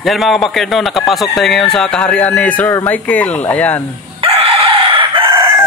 Yan mga kabakyard, no, nakapasok tayo ngayon sa kaharian ni Sir Michael. Ayan.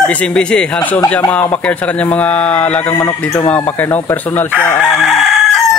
Busy. Hands-on siya mga kabakyard sa kanyang mga lagang manok dito mga kabakyard, no. Personal siya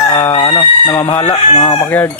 ang namamahala mga kabakyard.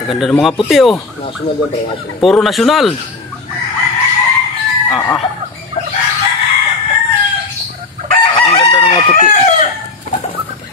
Kaganda ng mga puti, oh. Puro nasyonal. Ang ganda ng mga puti.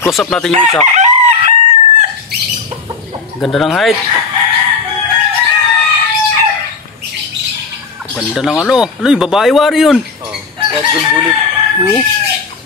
Close up natin yung isa. Ganda ng height. Ganda ng ano yung babae wari yun. Bulik.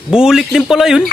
Bulik din pala yun.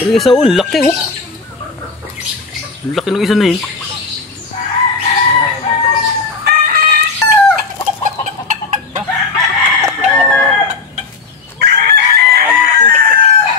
Yung isa, oh, laki, oh. Laki ng isa na yun.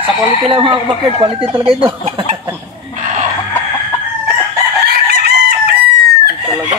Sa quality lang mga kabakyard, quality talaga ito. Quality talaga.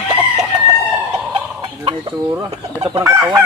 Ganda na itsura. Ganda pa ng katawan.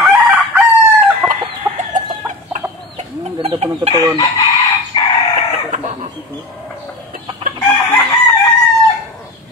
Ganda pa ng katawan.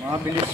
Mabilis.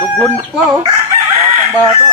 Dugon pa, oh. Batang bata.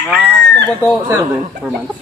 Ilang buwan to, sir? 4 months.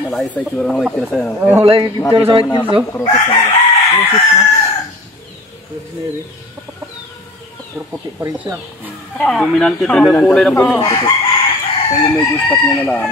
Malayo sa itsura ng white kills. Malayo sa itsura sa white kills, oh. Process talaga. Process na. Process na yun. Pero puti pa rin siya. Dominante talaga ang kulay ng puti. Kaya yung medyo spot niya na lang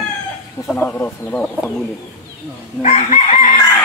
kung saan nakakross, o sa bulik. Yung medyo spot niya na lang.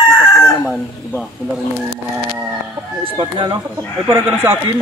Kung sa pula naman, iba, pula rin yung mga... Yung spot niya, no? Ay parang ganun sa akin.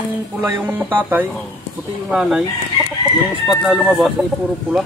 Yung pula yung tatay, puti yung nanay. Yung spot na lumabas ay puro pula.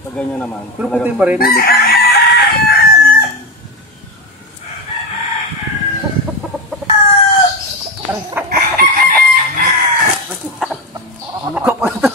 Sa ganyan naman. Pero puti pa rin. Bulik ano ka pa ito?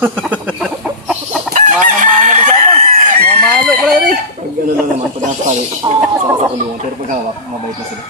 Mana-mana ba siya ba? Mamalo pala rin. pag ano lang naman, pag nasa tali, saka sa kulungan. Pero pag hawak, mabait na sila.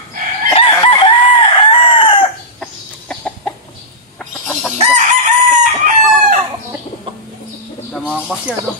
Ganda mga kabakyard, oh.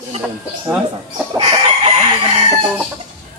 Ganda yun. Ha? Ang ganda yung ito.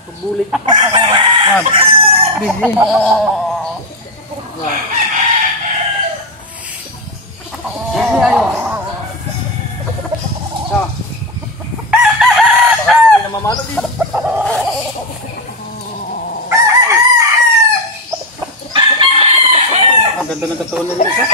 Pagbulik. Yan. Busy. Yan. Busy ayo. Baka hindi na mamalo din. Ang ganda ng katawan nila isa.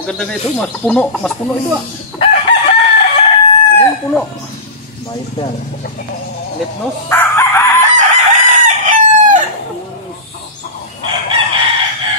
Maganda nga ito. Mas puno ito, ah. Ano yung puno? Bait yan. Lip nose.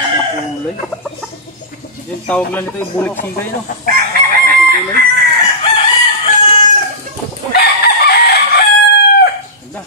Ang kulay. Yung tawag lang ito yung bulik singay, no? Ang kulay. Ganda.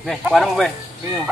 Be, paano mo, be? Ganyan.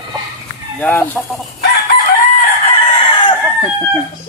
Yan.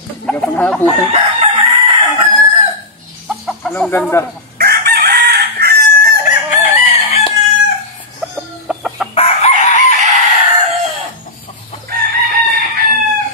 Hindi ka pang habol. Anong ganda?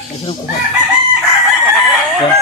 Ay, sino kuha? Yan.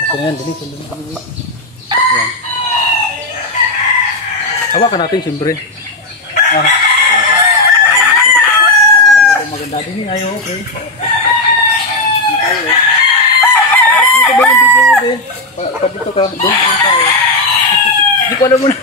Okay na yan. Dali. Yan. Hawakan natin, siyempre. Maganda din. Ayaw, okay. Dito ba yung video mo, be? Pabito ka. Doon tayo. Hindi ko alam mo na.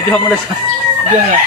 Video mo na sa... Video na.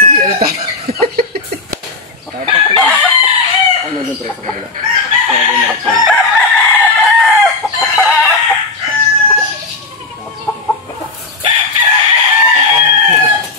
Hindi, ano tayo? Tapos ko lang. Ano yung preso ko nila? Kaya doon na rin.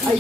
Ay!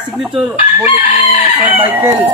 Signature bullet ni Sir Michael.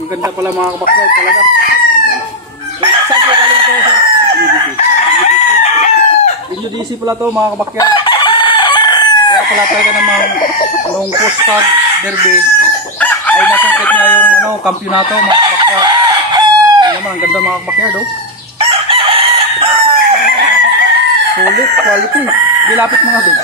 Ang ganda pala mga kabakyard talaga. Saan po galing ito? UDC pala ito mga kabakyard. Kaya pala talaga namang nung post-tag derby ay nasungkit niya yung kampyonato mga kabakyard. Ano naman, ang ganda mga kabakyard, oh. Sulit, quality. Dilapit mga din.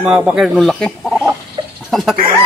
mga kabakyard, nung laki. Ang laki ba?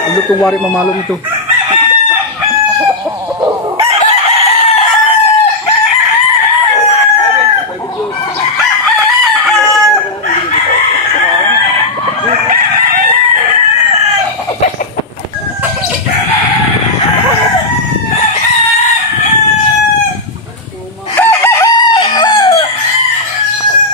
Ang lutong wari mamalo nito.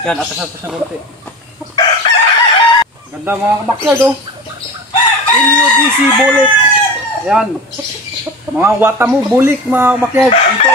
Yan, atas-atas na konti. Ganda mga kabakyard, oh. NUDC bulik. Yan. Mga Watamu bulik mga kabakyard. Ito.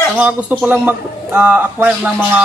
Sa mga gusto palang mag-acquire ng mga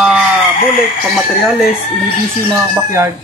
bulik, pang materials, NUDC mga kabakyard,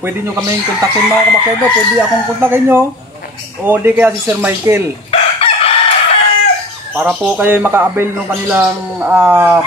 pwede nyo kami kontakin mga kabakyard, oh. Pwede akong kontakin nyo. O di kaya si Sir Michael. Para po kayo maka-avail ng kanilang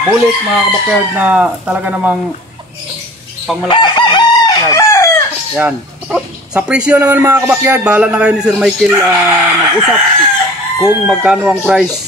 bulik mga kabakyard na talaga namang pangmalakasan mga kabakyard. Yan. Sa presyo naman mga kabakyard, bahala na kayo ni Sir Michael mag-usap kung magkano ang price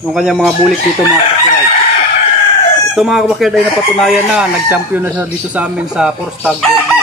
ng kanyang mga bulik dito mga kabakyard. Ito mga kabakyard ay napatunayan na, nag-champion na siya dito sa amin sa Forstag Derby.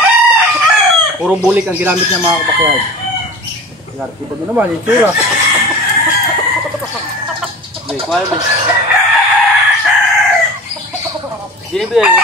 Puro bulik ang ginamit niya mga kabakyard. Yan, kita nyo naman, yung tsura. Wait, kuha naman. Binibigay mo?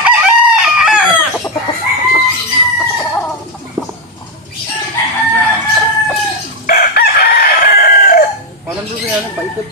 Parang doon yan, paikot.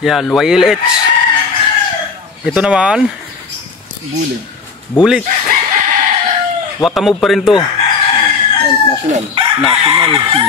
Yan, YLH. Ito naman Bulik. bulik. Watamu pa rin to. National. National. Laki.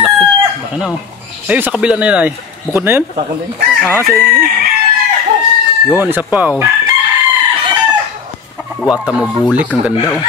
Laki na, oh. Ayun, sa kabila na yun ay. Bukod na yun? Sakon din. Sa yun. Yun, isa pa, oh. Watamu bulik. Ang ganda, oh.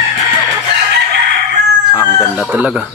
Ang ganda talaga.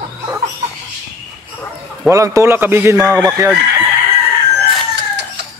Walang tulak, kabigin mga kabakyard.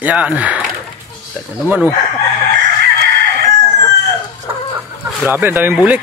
Yan. Ito naman, oh. Grabe, ang daming bulik.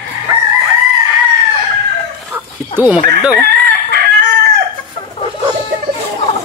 Ito, maganda, oh.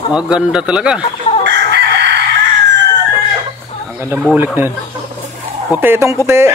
Maganda talaga. Ang gandang bulik na yun. Puti, itong puti.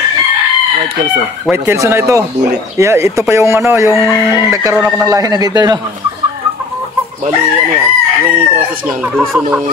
White Kelso. White Kelso na ito. Bulik. Yeah, ito pa yung ano, yung nagkaroon ako ng lahi na ganito, no? Bali, ano yan, yung process niyan, dun sa nung,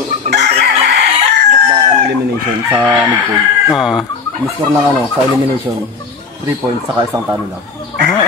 bakbakan elimination sa Nigpog. Mister ng ano, sa elimination, 3 points, saka isang talo lang.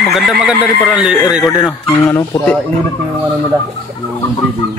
Maganda rin parang record din, no? Yung ano, puti. Sa inibit yung ano nila, yung breeding.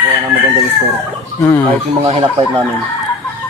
Kaya na maganda yung score. Kahit yung mga hinakfight namin,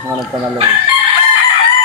mga nagpanalo rin.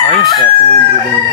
Ayos. Kaya sila yung breeding nila.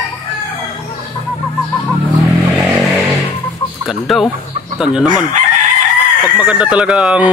Ganda, oh. Tanyo naman. Pag maganda talaga ang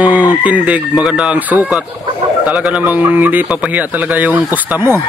tindig, maganda ang sukat, talaga namang hindi papahiya talaga yung pusta mo.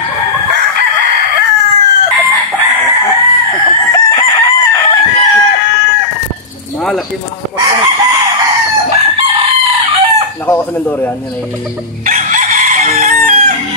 Malaki mga kapatid. Nakuha ko sa Mindoro yan ay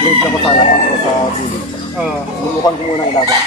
brood na ko sana pang sa bulig. Bumukan ko muna ilaban.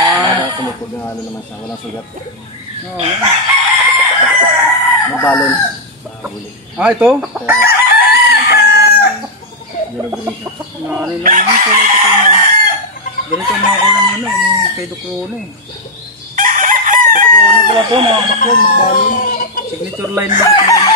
Ilaban sumupod ng ano naman siya, walang sugat. Magbalon sa bulig. Ito? Kaya yellow green siya. Ano lang yun, kulay pa ito mo. Ganito mga ulang ano, kay Dukrone. Dukrone pala ito, mga bakyan, magbalon. Signature line na Dukrone ito.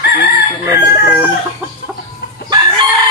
Signature line na Dukrone.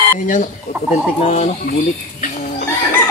Ayun yan, authentic na ano, bulik.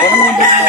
Ano yung bulik mo?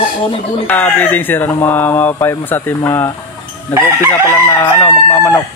Dukrone bulik. Breeding sir, ano mga mapapayo mo sa ating mga nag-uumpisa pa lang na ano, magmamanok.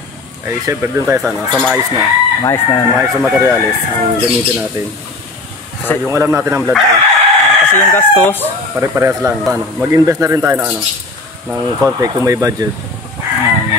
Ay syempre doon tayo sana, sa mais na. Mais na ano. Mais na materials ang gamitin natin. Kasi yung alam natin ang blood type. Kasi yung gastos, Pare-parehas lang. Ano, mag-invest na rin tayo na ano, ng konti kung may budget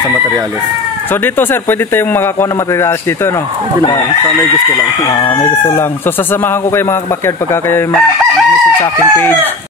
sa materials. so dito sir, pwede tayong makakuha ng materials dito, no? Pwede naman, sa may gusto lang. May gusto lang. So sasamahan ko kayo mga kabakyard pagka kayo mag-message sa aking page.